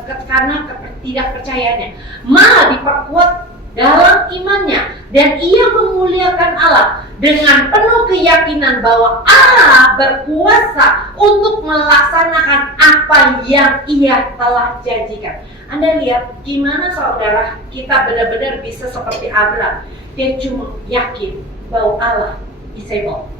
ketidakpercayaannya, malah diperkuat dalam imannya, dan ia memuliakan Allah dengan penuh keyakinan bahwa Allah berkuasa untuk melaksanakan apa yang ia telah janjikan. Anda lihat gimana saudara kita benar-benar bisa seperti Abraham. Dia cuma yakin bahwa Allah is able,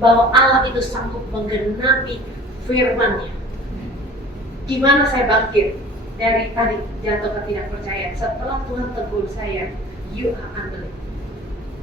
bahwa Allah itu sanggup menggenapi firman-Nya. Gimana saya bangkit dari tadi jatuh ketidakpercayaan? Setelah Tuhan tegur saya, you are unbelief,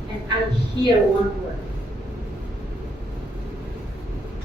and I hear one word,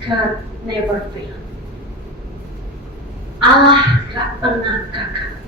God never fail. Allah gak pernah gagal.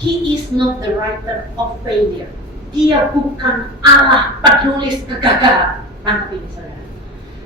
He is not the writer of failure. Dia bukan Allah penulis kegagalan. Tangkap ini saudara.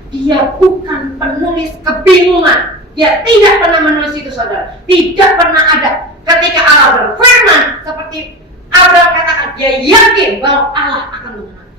Dia bukan penulis kebingungan. Dia tidak pernah menulis itu saudara. Tidak pernah ada. Ketika Allah berfirman seperti Abraham katakan, dia yakin bahwa Allah akan menang.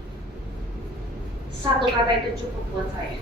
Satu kata itu cukup buat saya.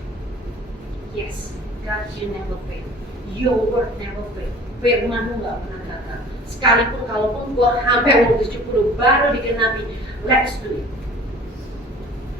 Yes, God, you never fail. Your word never fail. Firman-Mu gak pernah gagal. Sekalipun kalaupun gua sampai umur 70 baru digenapi, let's do it.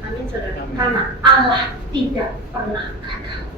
Amin saudara. Karena Allah tidak pernah gagal.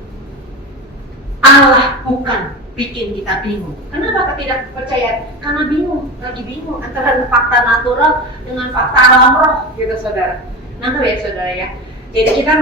Allah bukan bikin kita bingung. Kenapa ketidakpercayaan? Karena bingung, lagi bingung antara fakta natural dengan fakta alam roh, gitu saudara. Nangkep ya saudara ya. Jadi kita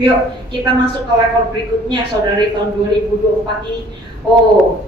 yuk kita masuk ke level berikutnya saudara di tahun 2024 ini. Oh,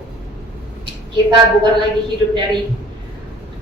kita bukan lagi hidup dari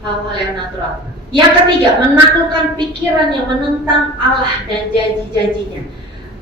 hal-hal yang natural. Yang ketiga, menaklukkan pikiran yang menentang Allah dan janji-janjinya.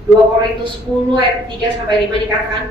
2 Korintus 10 ayat 3-5 dikatakan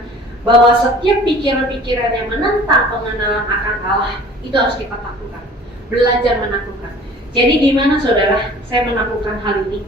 bahwa setiap pikiran-pikiran yang menentang pengenalan akan Allah itu harus kita taklukkan. Belajar menaklukkan. Jadi di mana saudara saya menaklukkan hal ini?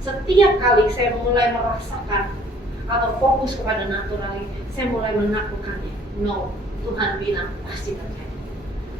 Setiap kali saya mulai merasakan atau fokus kepada natural ini, saya mulai menaklukkannya. No, Tuhan bilang pasti terjadi.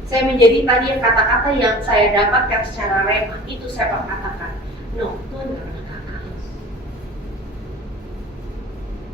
Saya menjadi tadi yang kata-kata yang saya dapatkan secara rema itu saya perkatakan. No, Tuhan gak pernah gagal.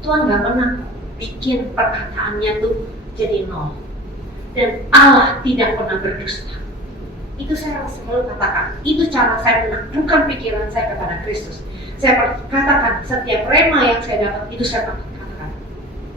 Tuhan gak pernah bikin perkataannya tuh jadi nol. Dan Allah tidak pernah berdusta. Itu saya selalu katakan. Itu cara saya menaklukkan pikiran saya kepada Kristus. Saya katakan setiap rema yang saya dapat itu saya katakan.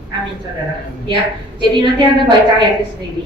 Amin saudara. Ya, jadi nanti Anda baca ayatnya sendiri.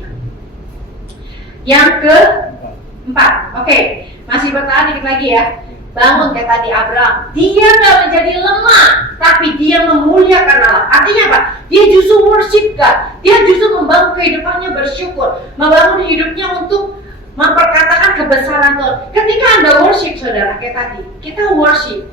Yang keempat, oke, masih bertahan dikit lagi ya. Bangun kayak tadi Abraham. Dia gak menjadi lemah, tapi dia memuliakan Allah. Artinya apa? Dia justru worship God. Dia justru membangun kehidupannya bersyukur, membangun hidupnya untuk memperkatakan kebesaran Tuhan. Ketika Anda worship saudara kayak tadi, kita worship,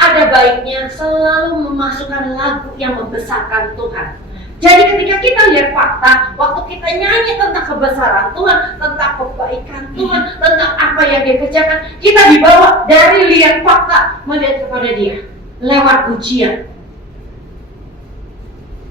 ada baiknya selalu memasukkan lagu yang membesarkan Tuhan. Jadi ketika kita lihat fakta, waktu kita nyanyi tentang kebesaran Tuhan, tentang kebaikan Tuhan, tentang apa yang Dia kerjakan, kita dibawa dari lihat fakta melihat kepada Dia lewat pujian.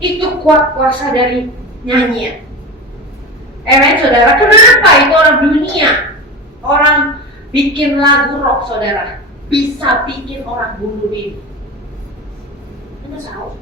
Itu kuat kuasa dari nyanyian. Amen saudara. Kenapa itu orang dunia, orang bikin lagu rock saudara, bisa bikin orang bunuh diri? Anda tahu?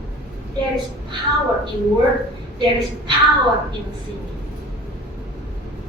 There is power in word, there is power in singing.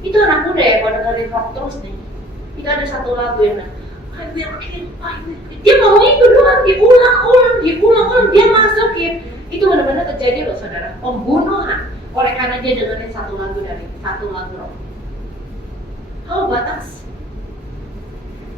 Itu anak muda ya, pada dengerin rock terus nih. Itu ada satu lagu yang bilang, I will kill. Dia ngomong itu doang, diulang-ulang, dia masukin. Itu benar-benar terjadi loh saudara, pembunuhan. Oleh karena dia dengerin satu lagu rock. How batas?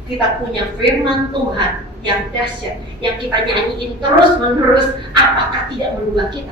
Kita punya firman Tuhan yang dahsyat, yang kita nyanyiin terus-menerus, apakah tidak merubah kita?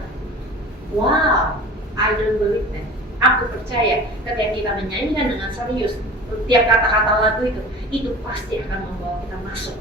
Wow, I don't believe that. Aku percaya ketika kita menyanyikan dengan serius setiap kata-kata lagu itu pasti akan membawa kita masuk,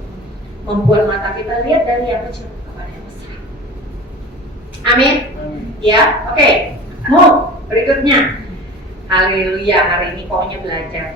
membuat mata kita lihat dari yang kecil kepada yang besar. Amin. Ya, oke. Berikutnya. Haleluya, hari ini pokoknya belajar.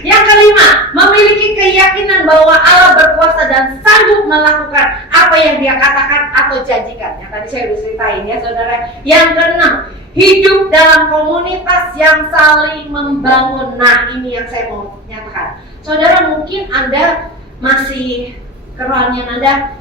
Yang kelima, memiliki keyakinan bahwa Allah berkuasa dan sanggup melakukan apa yang Dia katakan atau janjikan. Yang tadi saya udah ceritain ya saudara. Yang keenam, hidup dalam komunitas yang saling membangun. Nah, ini yang saya mau nyatakan. Saudara, mungkin Anda masih kerohanian Anda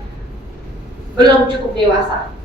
belum cukup dewasa.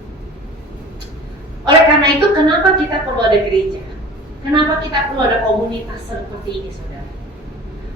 Oleh karena itu, kenapa kita perlu ada gereja? Kenapa kita perlu ada komunitas seperti ini, saudara?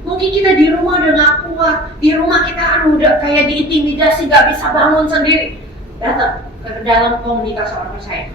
Mungkin kita di rumah udah gak kuat, di rumah kita udah kayak diintimidasi, gak bisa bangun sendiri. Datang ke dalam komunitas orang percaya.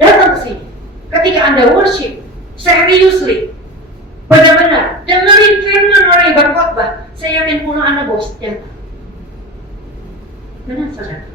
Datang ke sini. Ketika Anda worship, seriously, benar-benar dengerin firman orang yang berkhotbah, saya yakin pulang Anda bos datang. Benar, saudara.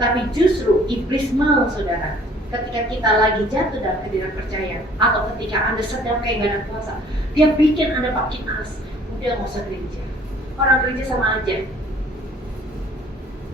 Tapi justru iblis mau, saudara, ketika kita lagi jatuh dalam ketidakpercayaan atau ketika Anda sedang kayak gak ada kuasa, dia bikin Anda makin males. Udah gak usah gereja. Orang gereja sama aja.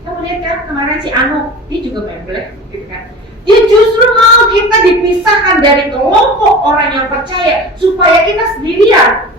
Kamu lihat kan kemarin si Anu, dia juga memblek gitu kan. Dia justru mau kita dipisahkan dari kelompok orang yang percaya supaya kita sendirian.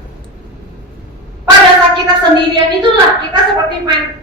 Pada saat kita sendirian itulah kita seperti main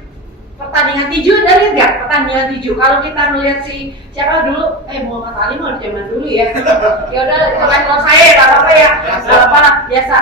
pertandingan tinju. Ada lihat nggak pertandingan tinju? Kalau kita melihat si siapa dulu, Muhammad Ali mau zaman dulu ya. Ya udah, kalau saya nggak apa-apa ya, nggak apa biasa.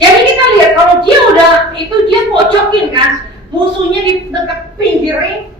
Jadi kita lihat kalau dia udah itu dia pojokin kan, musuhnya di dekat pinggir ring,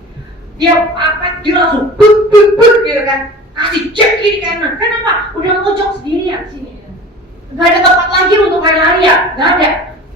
dia langsung buk gitu kan, kasih cek kiri kanan. Kenapa? Udah mojok sendirian sini. Nggak ada tempat lagi untuk lari-lari ya, nggak ada.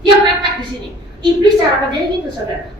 Dia mepet di sini. Iblis cara kerjanya gitu, saudara.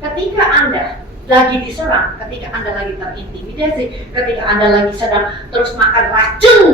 Ketika Anda lagi diserang, ketika Anda lagi terintimidasi, ketika Anda lagi sedang terus makan racun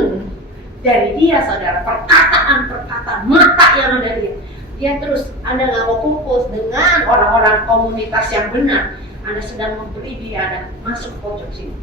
dari dia, saudara, perkataan mata yang Anda lihat, dia terus Anda nggak mau fokus dengan orang-orang komunitas yang benar. Anda sedang memberi dia Anda masuk pojok sini.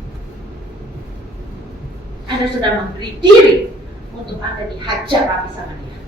Anda sedang memberi diri untuk Anda dihajar habis sama dia.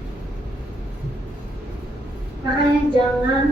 Makanya jangan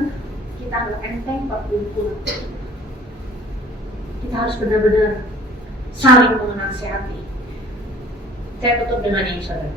kita anggap enteng perkumpulan. Kita harus benar-benar saling menasihati. Saya tutup dengan ini, saudara.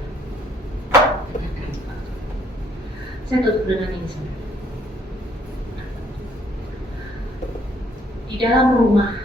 Di dalam rumah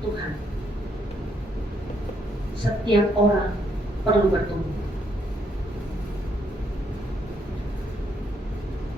Tuhan, setiap orang perlu bertumbuh.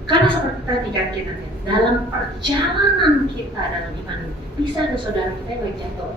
Karena seperti tadi kan kita lihat, dalam perjalanan kita dalam iman ini, bisa ada saudara kita yang jatuh.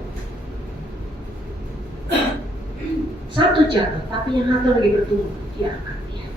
Satu jatuh, tapi yang satu lagi bertumbuh, dia angkat dia.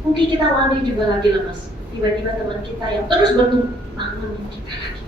Mungkin kita awalnya juga lagi lemas, tiba-tiba teman kita yang terus bertumbuh, bangunin kita lagi.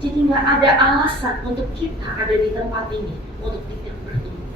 Jadi nggak ada alasan untuk kita ada di tempat ini untuk tidak bertumbuh.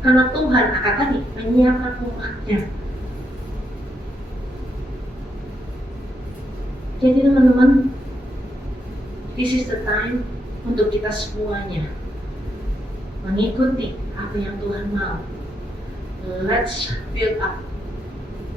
Karena Tuhan akan tadi menyiapkan umatnya. Jadi teman-teman, this is the time untuk kita semuanya mengikuti apa yang Tuhan mau. Let's build up.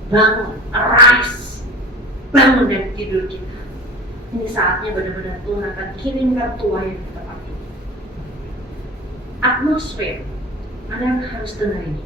Bangun, arise. Bangun dari tidur kita. Ini saatnya benar-benar Tuhan akan kirimkan tuai di tempat ini. Atmosfer, Anda harus dengar ini.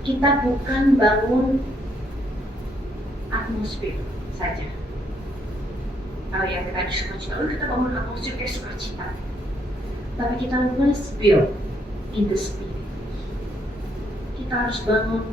Kita bukan bangun atmosfer saja. Kalau yang kita ada sukacita, kita bangun atmosfer kayak sukacita. Tapi kita harus build in the spirit. Kita harus bangun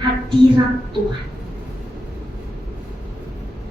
hadirat Tuhan.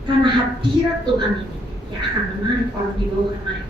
Karena hadirat Tuhan ini yang akan menarik orang di bawah naik.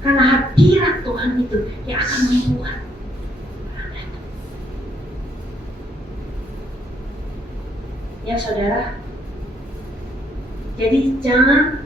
Karena hadirat Tuhan itu yang akan membuat orang datang. Ya saudara, jadi jangan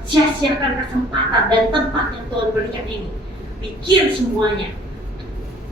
sia-siakan kesempatan dan tempat yang Tuhan berikan ini. Bikin semuanya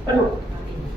penuh tempat ini,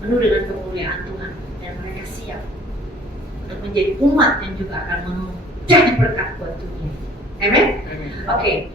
penuh dengan kemuliaan Tuhan, dan mereka siap untuk menjadi umat yang juga akan menjadi berkat buat dunia. Amin. Oke.